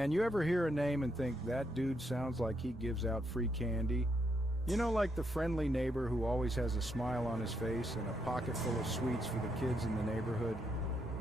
man, you ever hear a name and think that dude sounds like he gives out free candy? You know, like the friendly neighbor who always has a smile on his face and a pocket full of sweets for the kids in the neighborhood?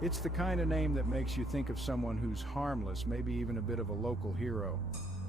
It's the kind of name that makes you think of someone who's harmless, maybe even a bit of a local hero.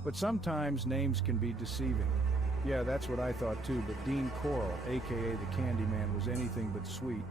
But sometimes names can be deceiving. Yeah, that's what I thought too, but Dean Corll, aka the Candyman, was anything but sweet.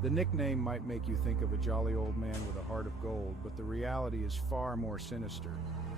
The nickname might make you think of a jolly old man with a heart of gold, but the reality is far more sinister.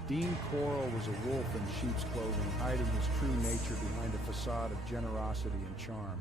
Dean Corll was a wolf in sheep's clothing, hiding his true nature behind a facade of generosity and charm.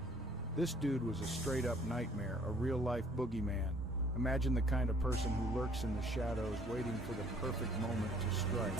This dude was a straight-up nightmare, a real-life boogeyman. Imagine the kind of person who lurks in the shadows, waiting for the perfect moment to strike.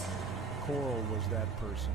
Corll was that person,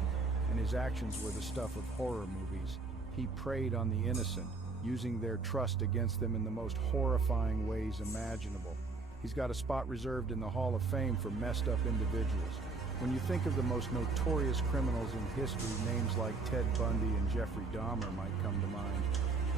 and his actions were the stuff of horror movies. He preyed on the innocent, using their trust against them in the most horrifying ways imaginable. He's got a spot reserved in the Hall of Fame for messed up individuals. When you think of the most notorious criminals in history, names like Ted Bundy and Jeffrey Dahmer might come to mind.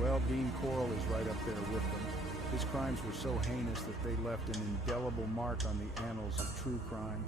Well, Dean Corll is right up there with them. His crimes were so heinous that they left an indelible mark on the annals of true crime.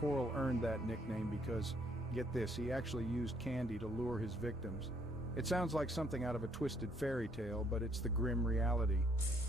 Corll earned that nickname because, get this, he actually used candy to lure his victims. It sounds like something out of a twisted fairy tale, but it's the grim reality.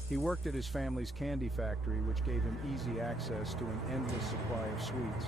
He worked at his family's candy factory, which gave him easy access to an endless supply of sweets.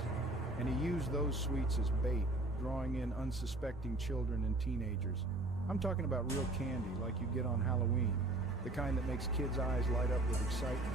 And he used those sweets as bait, drawing in unsuspecting children and teenagers. I'm talking about real candy, like you get on Halloween, the kind that makes kids' eyes light up with excitement.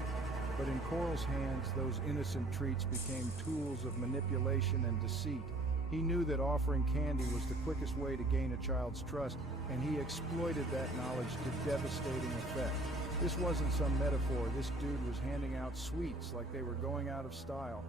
But in Corll's hands, those innocent treats became tools of manipulation and deceit. He knew that offering candy was the quickest way to gain a child's trust, and he exploited that knowledge to devastating effect. This wasn't some metaphor. This dude was handing out sweets like they were going out of style.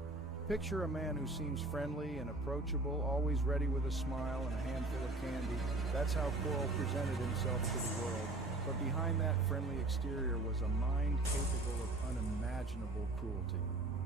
Picture a man who seems friendly and approachable, always ready with a smile and a handful of candy. That's how Corll presented himself to the world. But behind that friendly exterior was a mind capable of unimaginable cruelty.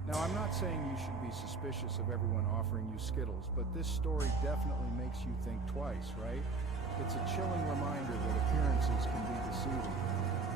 Now, I'm not saying you should be suspicious of everyone offering you Skittles, but this story definitely makes you think twice, right? It's a chilling reminder that appearances can be deceiving,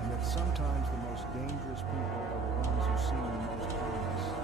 and that sometimes the most dangerous people are the ones who seem the most harmless.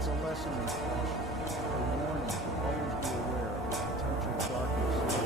It's a lesson in caution, a warning to always be aware of the potential darkness that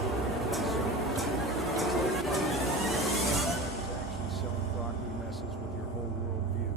is actually selling broccoli messes with your whole worldview.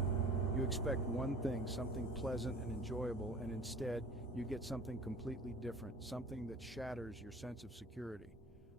You expect one thing, something pleasant and enjoyable, and instead you get something completely different, something that shatters your sense of security.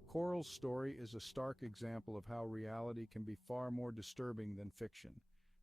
Corll's story is a stark example of how reality can be far more disturbing than fiction.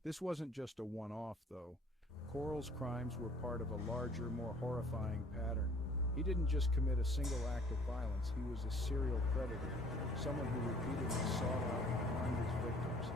This wasn't just a one-off, though. Corll's crimes were part of a larger, more horrifying pattern. He didn't just commit a single act of violence, he was a serial predator, someone who repeatedly sought out and harmed his victims.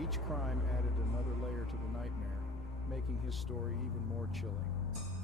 Each crime added another layer to the nightmare, making his story even more chilling.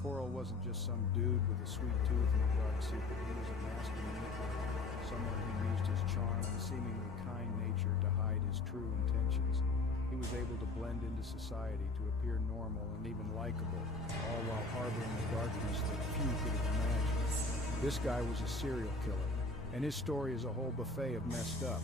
Corll wasn't just some dude with a sweet tooth and a dark secret. He was a master manipulator, someone who used his charm and seemingly kind nature to hide his true intentions. He was able to blend into society, to appear normal and even likable, all while harboring a darkness that few could have imagined. This guy was a serial killer, and his story is a whole buffet of messed up.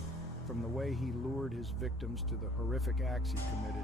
From the way he lured his victims to the horrific acts he committed,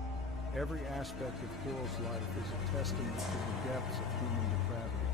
every aspect of Corll's life is a testament to the depths of human depravity.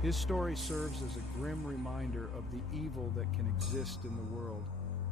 His story serves as a grim reminder of the evil that can exist in the world,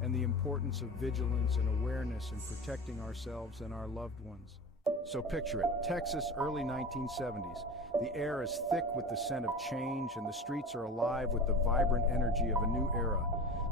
and the importance of vigilance and awareness in protecting ourselves and our loved ones. So picture it, Texas, early 1970s. The air is thick with the scent of change, and the streets are alive with the vibrant energy of a new era.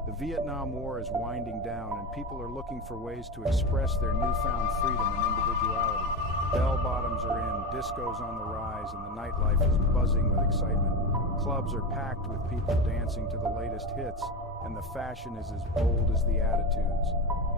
The Vietnam War is winding down, and people are looking for ways to express their newfound freedom and individuality. Bell-bottoms are in, disco's on the rise, and the nightlife is buzzing with excitement. Clubs are packed with people dancing to the latest hits, and the fashion is as bold as the attitudes.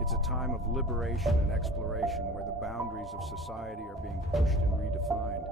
It's a time of liberation and exploration where the boundaries of society are being pushed and redefined.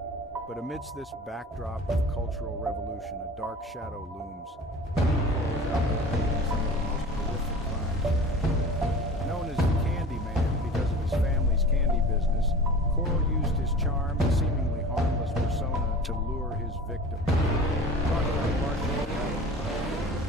But amidst this backdrop of cultural revolution, a dark shadow looms. Dean Corll is out there committing some of the most horrific crimes imaginable. Known as the Candyman because of his family's candy business, Corll used his charm and seemingly harmless persona to lure his victims. Talk about marginal talent.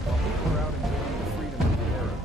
While people are out enjoying the freedom of the era,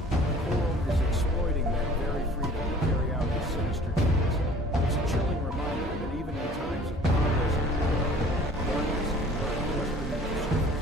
Corll is exploiting that very freedom to carry out his sinister deeds. It's a chilling reminder that even in times of progress and joy, darkness can lurk just beneath the surface.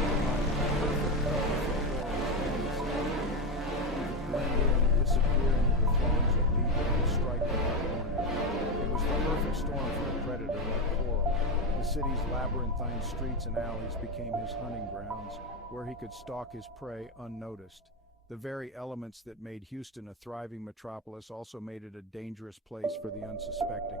city's labyrinthine streets and alleys became his hunting grounds, where he could stalk his prey unnoticed. The very elements that made Houston a thriving metropolis also made it a dangerous place for the unsuspecting.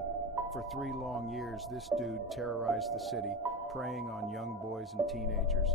For 3 long years, this dude terrorized the city, preying on young boys and teenagers.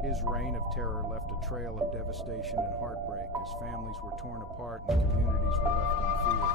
His reign of terror left a trail of devastation and heartbreak as families were torn apart and communities were left in fear.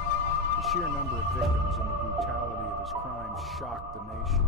The sheer number of victims and the brutality of his crimes shocked the nation.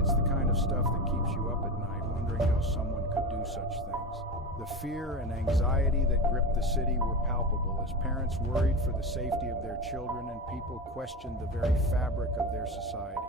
It's the kind of stuff that keeps you up at night, wondering how someone could do such things. The fear and anxiety that gripped the city were palpable as parents worried for the safety of their children and people questioned the very fabric of their society.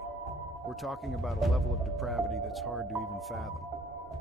We're talking about a level of depravity that's hard to even fathom.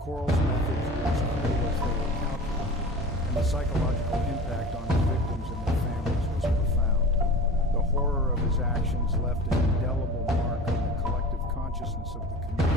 Corll's methods were as cruel as they were calculated, and the psychological impact on his victims and their families was profound. The horror of his actions left an indelible mark on the collective consciousness of the community.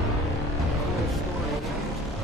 Corll's story isn't just a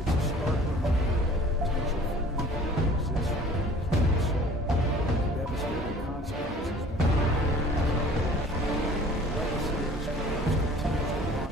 it's a stark reminder of the potential for evil that exists within the human soul, and the devastating consequences when the legacy of his crimes continues to haunt those who live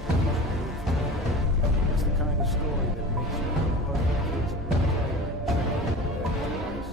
through it. It's the kind of story that makes you want to hug the kids that live tighter and check on the dead twice.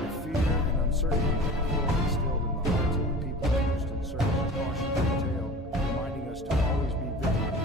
The fear and uncertainty that Corll instilled in the hearts of the people of Houston serves as a cautionary tale, reminding us to always be vigilant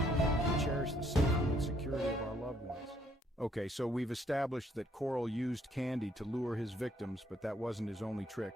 and cherish the safety and security of our loved ones. Okay, so we've established that Corll used candy to lure his victims, but that wasn't his only trick.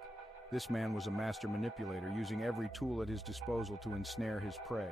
This man was a master manipulator, using every tool at his disposal to ensnare his prey.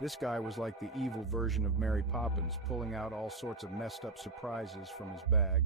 This guy was like the evil version of Mary Poppins, pulling out all sorts of messed up surprises from his bag.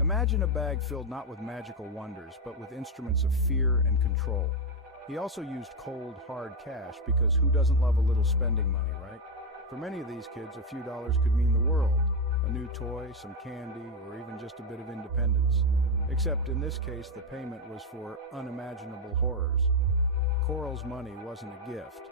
Imagine a bag filled not with magical wonders, but with instruments of fear and control. He also used cold, hard cash, because who doesn't love a little spending money, right? For many of these kids, a few dollars could mean the world. A new toy, some candy, or even just a bit of independence. Except in this case, the payment was for unimaginable horrors. Corll's money wasn't a gift.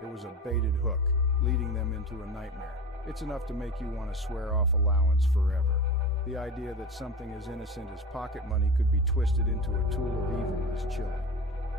It was a baited hook, leading them into a nightmare. It's enough to make you want to swear off allowance forever. The idea that something as innocent as pocket money could be twisted into a tool of evil is chilling.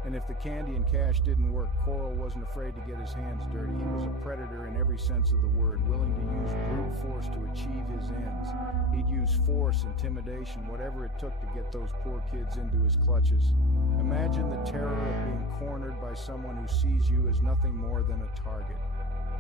And if the candy and cash didn't work, Corll wasn't afraid to get his hands dirty. He was a predator in every sense of the word, willing to use brute force to achieve his ends. He'd use force, intimidation, whatever it took to get those poor kids into his clutches. Imagine the terror of being cornered by someone who sees you as nothing more than a target.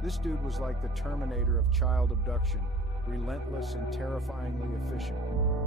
This dude was like the Terminator of child abduction, relentless and terrifyingly efficient.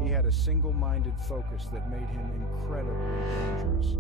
He had a single-minded focus that made him incredibly dangerous.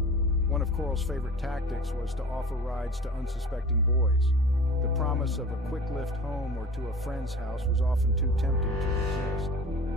One of Corll's favorite tactics was to offer rides to unsuspecting boys. The promise of a quick lift home or to a friend's house was often too tempting to resist.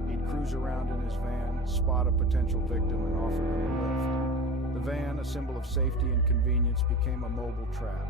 He'd cruise around in his van, spot a potential victim, and offer them a lift. The van, a symbol of safety and convenience, became a mobile trap.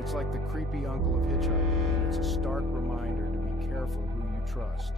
It's like the creepy uncle of hitchhiking, and it's a stark reminder to be careful who you trust.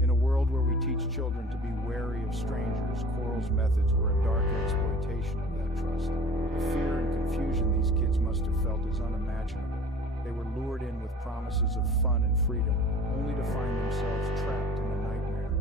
In a world where we teach children to be wary of strangers, Corll's methods were a dark exploitation of that trust. The fear and confusion these kids must have felt is unimaginable. They were lured in with promises of fun and freedom, only to find themselves trapped in a nightmare.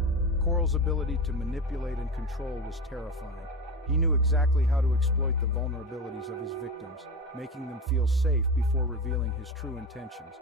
Corll's ability to manipulate and control was terrifying. He knew exactly how to exploit the vulnerabilities of his victims, making them feel safe before revealing his true intentions.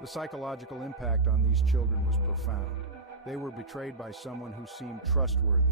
The psychological impact on these children was profound. They were betrayed by someone who seemed trustworthy,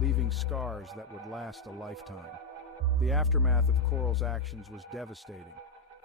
leaving scars that would last a lifetime. The aftermath of Corll's actions was devastating.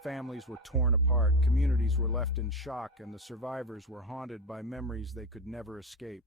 Families were torn apart, communities were left in shock, and the survivors were haunted by memories they could never escape.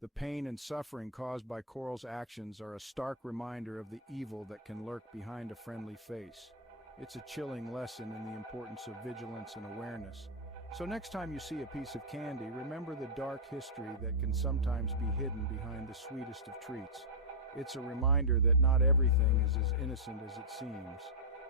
The pain and suffering caused by Corll's actions are a stark reminder of the evil that can lurk behind a friendly face. It's a chilling lesson in the importance of vigilance and awareness. So next time you see a piece of candy, remember the dark history that can sometimes be hidden behind the sweetest of treats. It's a reminder that not everything is as innocent as it seems,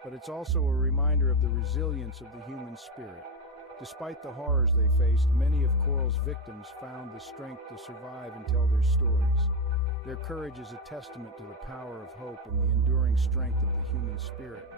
but it's also a reminder of the resilience of the human spirit. Despite the horrors they faced, many of Corll's victims found the strength to survive and tell their stories. Their courage is a testament to the power of hope and the enduring strength of the human spirit.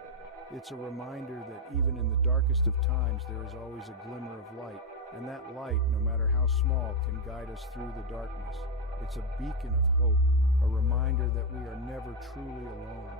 It's a reminder that even in the darkest of times there is always a glimmer of light, and that light, no matter how small, can guide us through the darkness. It's a beacon of hope, a reminder that we are never truly alone.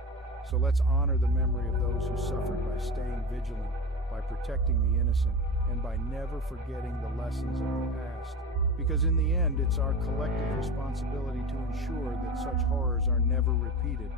So let's honor the memory of those who suffered by staying vigilant, by protecting the innocent, and by never forgetting the lessons of the past. Because in the end, it's our collective responsibility to ensure that such horrors are never repeated.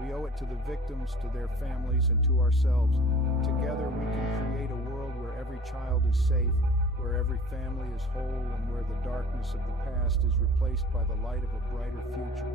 We owe it to the victims, to their families, and to ourselves. Together we can create a world where every child is safe, where every family is whole, and where the darkness of the past is replaced by the light of a brighter future.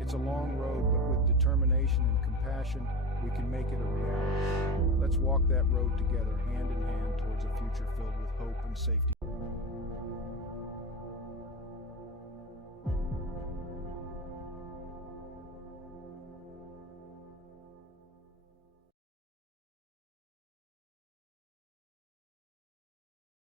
It's a long road, but with determination and compassion, we can make it a reality. Let's walk that road together, hand in hand, towards a future filled with hope and safety.